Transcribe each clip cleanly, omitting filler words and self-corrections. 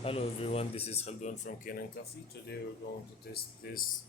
Hello everyone, this is Khaldun from Kanen Coffee. Today we're going to test this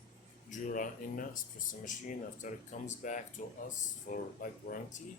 Jura espresso machine after it comes back to us for like warranty.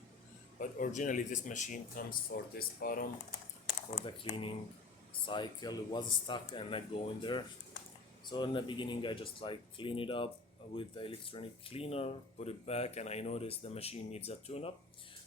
But originally this machine comes for this bottom for the cleaning cycle. It was stuck and not going there. So in the beginning I just like clean it up with the electronic cleaner, put it back, and I noticed the machine needs a tune-up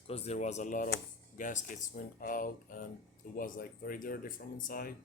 because there was a lot of gaskets went out and it was like very dirty from inside.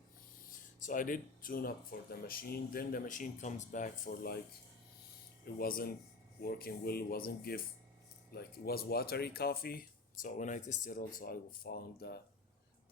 So I did tune up for the machine. Then the machine comes back for like it wasn't working well. It wasn't give like it was watery coffee. So when I tested also, I found that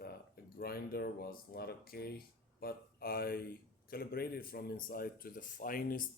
the grinder was not okay. But I calibrated from inside to the finest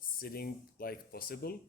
setting like possible,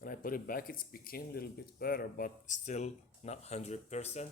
and I put it back. It's became a little bit better, but still not 100%.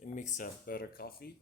It makes a better coffee,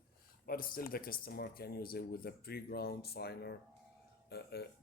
but still the customer can use it with a pre-ground finer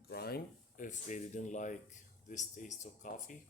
grind if they didn't like this taste of coffee.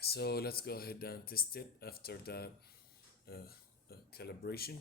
So let's go ahead and test it after that calibration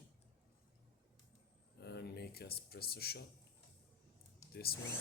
and make a espresso shot. This one.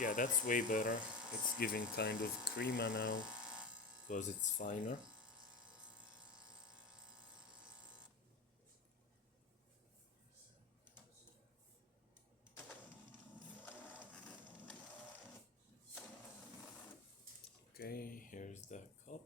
Yeah, that's way better. It's giving kind of crema now because it's finer. Okay, here's the cup.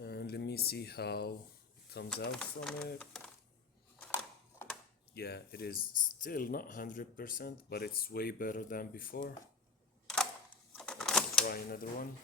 And let me see how it comes out from it. Yeah, it is still not 100%, but it's way better than before. Let's try another one.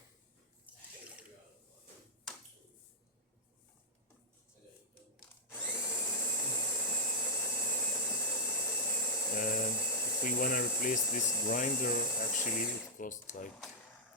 And if we want to replace this grinder, actually it costs like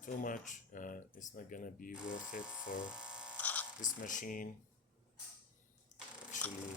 too much. It's not gonna be worth it for this machine. Actually,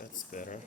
that's better.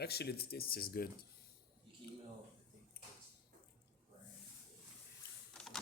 Actually, the taste is good.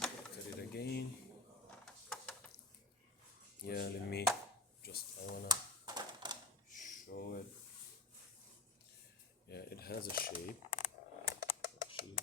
Cut it again. Yeah, let me just, I wanna show it. Yeah, it has a shape. Actually,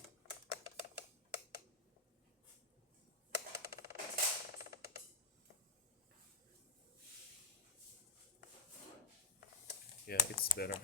yeah, it's better.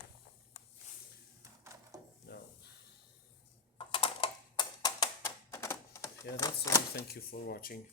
Now, yeah, that's all. Thank you for watching.